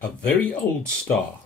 A very old star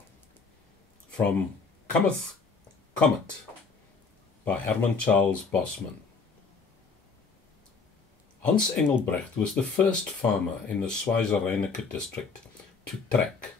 from Cometh, Comet by Herman Bosman. Hans Engelbrecht was the first farmer in the Schweizer district to track,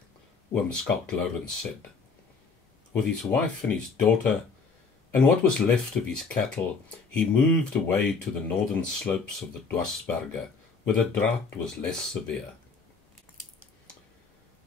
oom Skalk Lawrence said. With his wife and his daughter, and what was left of his cattle, he moved away to the northern slopes of the Dwarsberge, where the drought was less severe.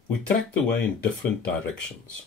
We tracked away in different directions.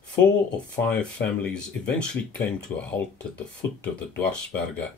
4 or 5 families eventually came to a halt at the foot of the Dwarsberge,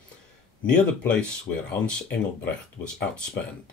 near the place where Hans Engelbrecht was outspanned.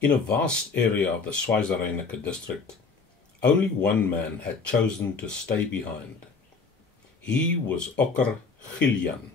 In a vast area of the Schweizer district, only one man had chosen to stay behind. He was Ocker Giljan,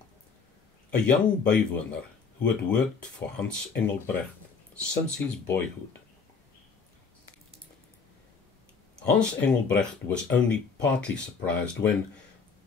a young bywoner who had worked for Hans Engelbrecht since his boyhood. Hans Engelbrecht was only partly surprised when,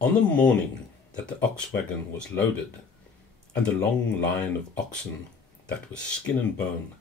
on the morning that the ox wagon was loaded, and the long line of oxen that was skin and bone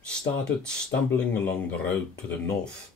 started stumbling along the road to the north,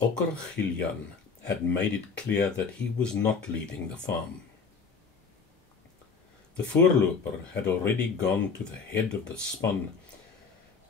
Ocker Giljan had made it clear that he was not leaving the farm. The voorloper had already gone to the head of the span,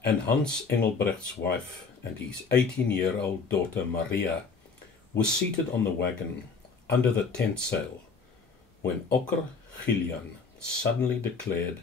and Hans Engelbrecht's wife and his 18-year-old daughter Maria were seated on the wagon under the tent sail when Ocker Giljan suddenly declared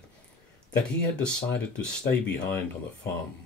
that he had decided to stay behind on the farm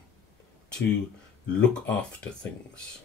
to look after things.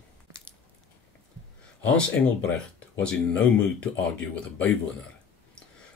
Hans Engelbrecht was in no mood to argue with a bywoner.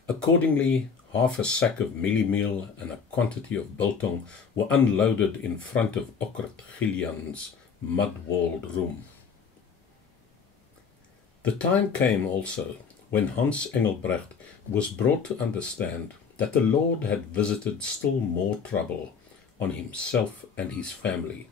Accordingly, half a sack of mieliemeal and a quantity of biltong were unloaded in front of Ocker Giljan's mud-walled room. The time came also when Hans Engelbrecht was brought to understand that the Lord had visited still more trouble on himself and his family.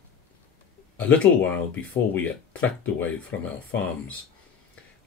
A little while before we had tracked away from our farms,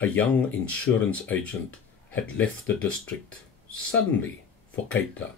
a young insurance agent had left the district suddenly for Cape Town.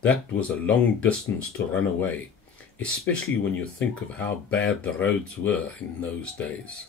That was a long distance to run away, especially when you think of how bad the roads were in those days.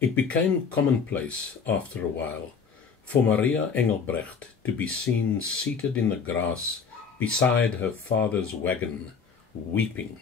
It became commonplace after a while for Maria Engelbrecht to be seen seated in the grass beside her father's wagon, weeping.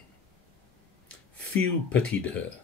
Few pitied her.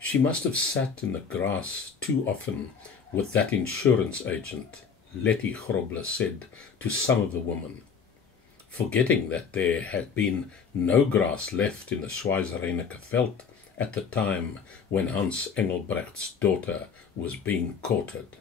She must have sat in the grass too often with that insurance agent, Letty Grobler said to some of the women, forgetting that there had been no grass left in the Schweizer veld at the time when Hans Engelbrecht's daughter was being courted.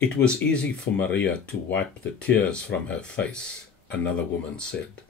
It was easy for Maria to wipe the tears from her face, another woman said.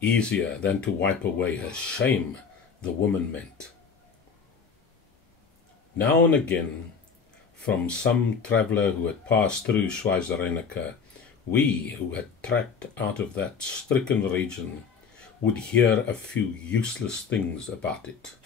Easier than to wipe away her shame, the woman meant. Now and again, from some traveller who had passed through Schweizer, we who had tracked out of that stricken region would hear a few useless things about it.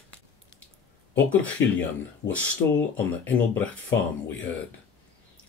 Ocker Giljan was still on the Engelbrecht farm, we heard,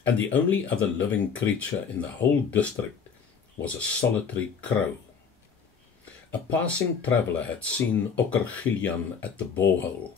and the only other living creature in the whole district was a solitary crow. A passing traveller had seen Ocker Giljan at the borehole.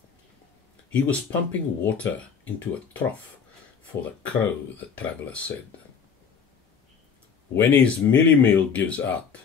He was pumping water into a trough for the crow, the traveller said. When his mieliemeal gives out,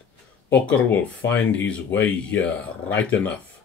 Ocker will find his way here right enough.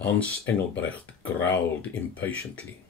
Hans Engelbrecht growled impatiently.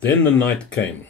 Then the night came,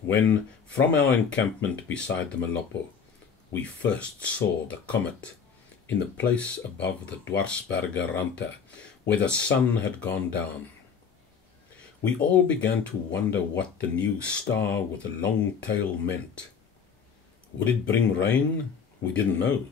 when, from our encampment beside the Malopo, we first saw the comet in the place above the Dwarsberge Rante, where the sun had gone down. We all began to wonder what the new star with the long tail meant. Would it bring rain? We didn't know.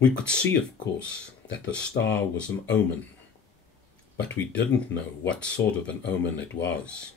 We could see, of course, that the star was an omen, but we didn't know what sort of an omen it was.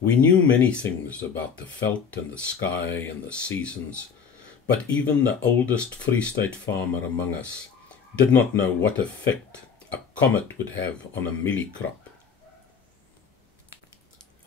We knew many things about the veld and the sky and the seasons, but even the oldest Free State farmer among us did not know what effect a comet would have on a mielie crop.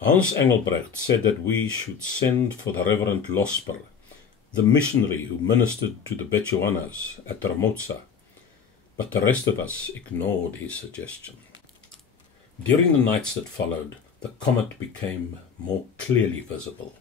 Hans Engelbrecht said that we should send for the Reverend Losper, the missionary who ministered to the Bechuanas at Ramotsa, but the rest of us ignored his suggestion. During the nights that followed, the comet became more clearly visible.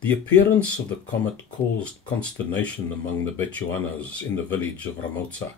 The appearance of the comet caused consternation among the Bechuanas in the village of Ramotsa,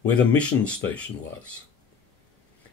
where the mission station was.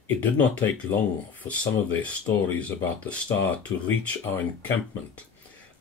It did not take long for some of their stories about the star to reach our encampment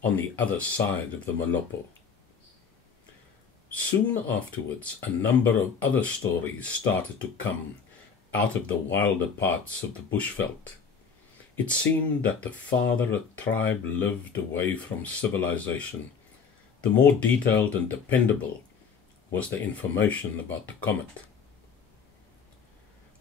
on the other side of the Malopo. Soon afterwards, a number of other stories started to come out of the wilder parts of the bushveld. It seemed that the farther a tribe lived away from civilization, the more detailed and dependable was the information about the comet.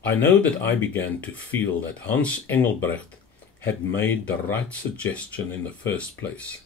I know that I began to feel that Hans Engelbrecht had made the right suggestion in the first place,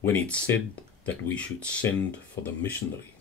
when he'd said that we should send for the missionary.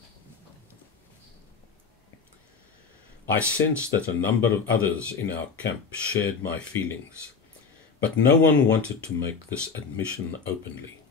I sensed that a number of others in our camp shared my feelings, but no one wanted to make this admission openly.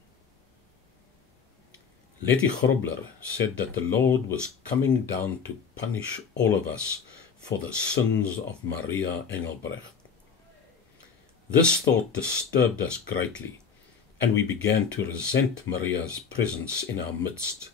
Letty Grobler said that the Lord was coming down to punish all of us for the sins of Maria Engelbrecht. This thought disturbed us greatly, and we began to resent Maria's presence in our midst.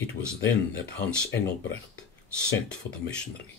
It was then that Hans Engelbrecht sent for the missionary.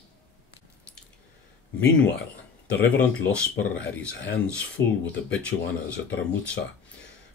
Meanwhile, the Reverend Losper had his hands full with the Bechuanas at Ramotsa,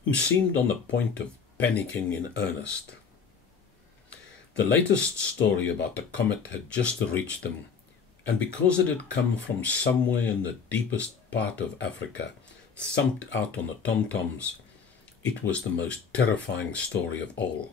who seemed on the point of panicking in earnest. The latest story about the comet had just reached them, and because it had come from somewhere in the deepest part of Africa, thumped out on the tom-toms, it was the most terrifying story of all.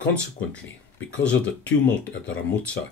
Consequently, because of the tumult at Ramotsa,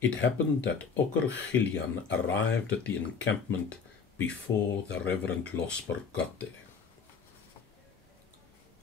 it happened that Okker Gillian arrived at the encampment before the Reverend Losper got there.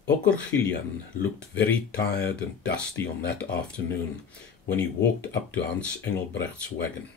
Okker Gillian looked very tired and dusty on that afternoon when he walked up to Hans Engelbrecht's wagon.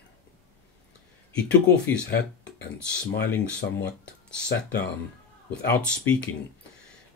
He took off his hat and, smiling somewhat, sat down, without speaking,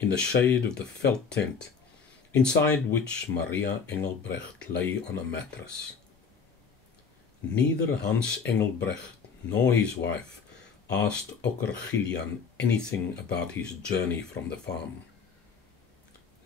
in the shade of the felt tent, inside which Maria Engelbrecht lay on a mattress. Neither Hans Engelbrecht nor his wife asked Okker Gillian anything about his journey from the farm.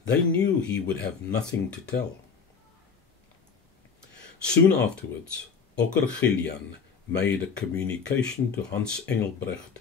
They knew he would have nothing to tell. Soon afterwards, Okker Gillian made a communication to Hans Engelbrecht,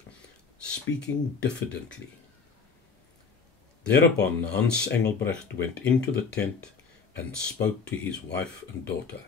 speaking diffidently. Thereupon Hans Engelbrecht went into the tent and spoke to his wife and daughter.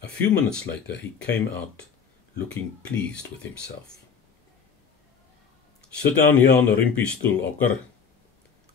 A few minutes later he came out, looking pleased with himself. "Sit down here on the rimpie-stoel, Okker,"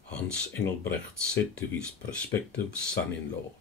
Hans Engelbrecht said to his prospective son-in-law,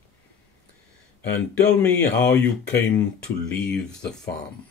"and tell me how you came to leave the farm."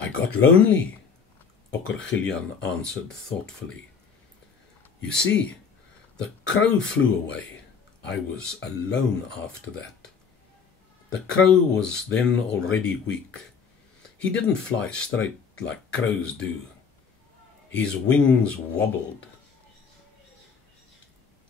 "I got lonely," Okker Gillian answered thoughtfully. "You see, the crow flew away. I was alone after that. The crow was then already weak. He didn't fly straight like crows do. His wings wobbled."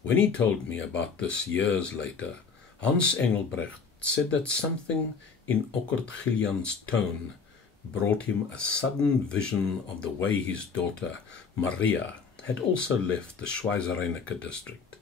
When he told me about this years later, Hans Engelbrecht said that something in Okker Gillian's tone brought him a sudden vision of the way his daughter, Maria, had also left the Schweizereineke district,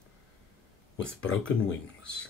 with broken wings.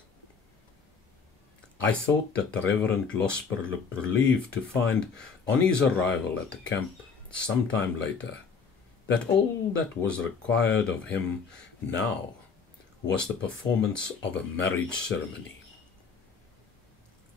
I thought that the Reverend Losper looked relieved to find, on his arrival at the camp some time later, that all that was required of him now was the performance of a marriage ceremony.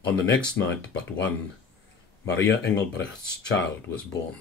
On the next night but one, Maria Engelbrecht's child was born.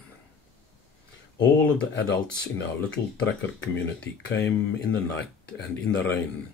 All of the adults in our little tracker community came in the night and in the rain,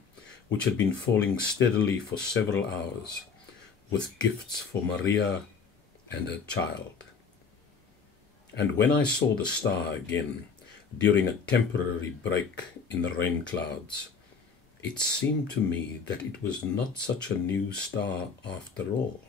which had been falling steadily for several hours, with gifts for Maria and her child. And when I saw the star again, during a temporary break in the rain clouds, it seemed to me that it was not such a new star after all.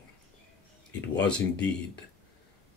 It was indeed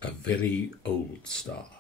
a very old star.